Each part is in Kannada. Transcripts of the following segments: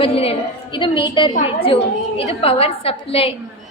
ಮೊದಲನೇ ಇದು ಮೀಟರ್ ಬ್ರಿಡ್ಜು, ಇದು ಪವರ್ ಸಪ್ಲೈ,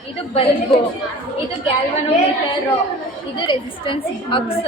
ಇದು ಬಲ್ಬು, ಇದು ಗ್ಯಾಲ್ವನೋಮೀಟರ್, ಇದು ರೆಸಿಸ್ಟೆನ್ಸ್ ಬಾಕ್ಸ್,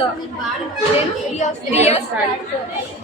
ರಿಯೋಸ್ಟಾಟ್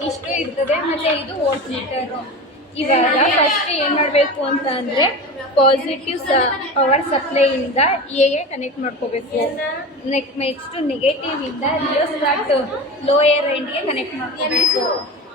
ಇಷ್ಟು ಇರ್ತದೆ. ಮತ್ತು ಇದು ವೋಲ್ಟ್ ಮೀಟರು. ಇವಾಗ ಫಸ್ಟ್ ಏನು ಮಾಡಬೇಕು ಅಂತ ಅಂದರೆ ಪಾಸಿಟಿವ್ ಪವರ್ ಸಪ್ಲೈಯಿಂದ ಎಗೆ ಕನೆಕ್ಟ್ ಮಾಡ್ಕೋಬೇಕು. ನೆಕ್ಸ್ಟು ನೆಗೆಟಿವಿಂದ ರಿಯೋಸ್ಟಾಟ್ ಲೋಯರ್ ಎಂಡ್ಗೆ ಕನೆಕ್ಟ್ ಮಾಡ್ಕೋಬೇಕು.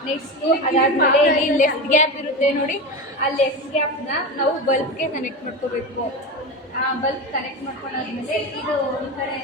ನೆಕ್ಸ್ಟು ಅದಾದಮೇಲೆ ಇಲ್ಲಿ ಲೆಫ್ಟ್ ಗ್ಯಾಪ್ ಇರುತ್ತೆ ನೋಡಿ, ಆ ಲೆಫ್ಟ್ ಗ್ಯಾಪ್ನ ನಾವು ಬಲ್ಬ್ಗೆ ಕನೆಕ್ಟ್ ಮಾಡ್ಕೋಬೇಕು. ಆ ಬಲ್ಬ್ ಕನೆಕ್ಟ್ ಮಾಡ್ಕೊಂಡಾದ್ಮೇಲೆ ಇದು ಈ ಕಡೆ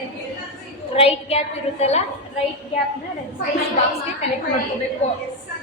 ರೈಟ್ ಗ್ಯಾಪ್ ಇರುತ್ತಲ್ಲ, ರೈಟ್ ಗ್ಯಾಪ್ನ ರೆಸಿಸ್ಟೆನ್ಸ್ ಬಾಕ್ಸ್ಗೆ ಕನೆಕ್ಟ್ ಮಾಡ್ಕೋಬೇಕು.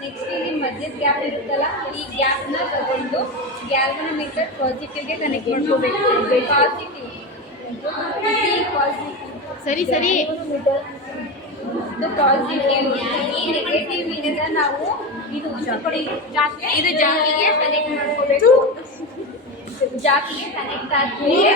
ನೆಕ್ಸ್ಟ್ ಇಲ್ಲಿ ಮಧ್ಯದ ಗ್ಯಾಪ್ ಇರುತ್ತಲ್ಲ, ಈ ಗ್ಯಾಪ್ನ ತಗೊಂಡು ಗ್ಯಾಲ್ವನೋಮೀಟರ್ ಪಾಸಿಟಿವ್ಗೆ ಕನೆಕ್ಟ್ ಮಾಡ್ಕೋಬೇಕು. ಪಾಸಿಟಿವ್ ಸರಿ ಸರಿ ಇದು ಪಾಸಿಟಿವ್. ಈ ನೆಗೆಟಿವ್ ಇಂದ ನಾವು ಇದು ಜಾಕಿಗೆ ಕನೆಕ್ಟ್ ಮಾಡ್ಕೋಬೇಕು. ಜಾಕಿಗೆ ಕನೆಕ್ಟ್ ಆದ್ಮೇಲೆ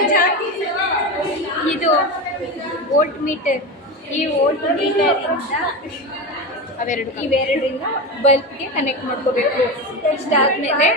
ಇದು ವೋಲ್ಟ್ ಮೀಟರ್. ಈ ವೋಲ್ಟ್ ಮೀಟರಿಂದ ಇವೆರಡರಿಂದ ಬಲ್ಬ್ಗೆ ಕನೆಕ್ಟ್ ಮಾಡ್ಕೋಬೇಕು. ಇಷ್ಟಾದ್ಮೇಲೆ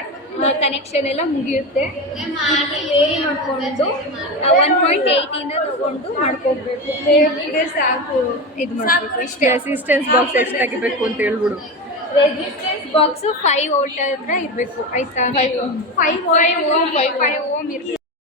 ಕನೆಕ್ಷನ್ ಎಲ್ಲ ಮುಗಿಯುತ್ತೆ. ವೇರಿ ಮಾಡಿಕೊಂಡು 1.8 ತಗೊಂಡು ಮಾಡ್ಕೋಬೇಕು. ಸಾಕು, ಇದು ಮಾಡಬೇಕು. ಇಷ್ಟೇ. ರೆಸಿಸ್ಟೆನ್ಸ್ ಬಾಕ್ಸ್ ಎಷ್ಟಾಗಿರ್ಬೇಕು ಅಂತ ಹೇಳ್ಬಿಡು. ರೆಸಿಸ್ಟೆನ್ಸ್ ಬಾಕ್ಸು 5 ವೋಲ್ಟ್ ಹತ್ರ ಇರಬೇಕು. ಆಯ್ತಾ? 5 ಓಮ್ ಇರಬೇಕು.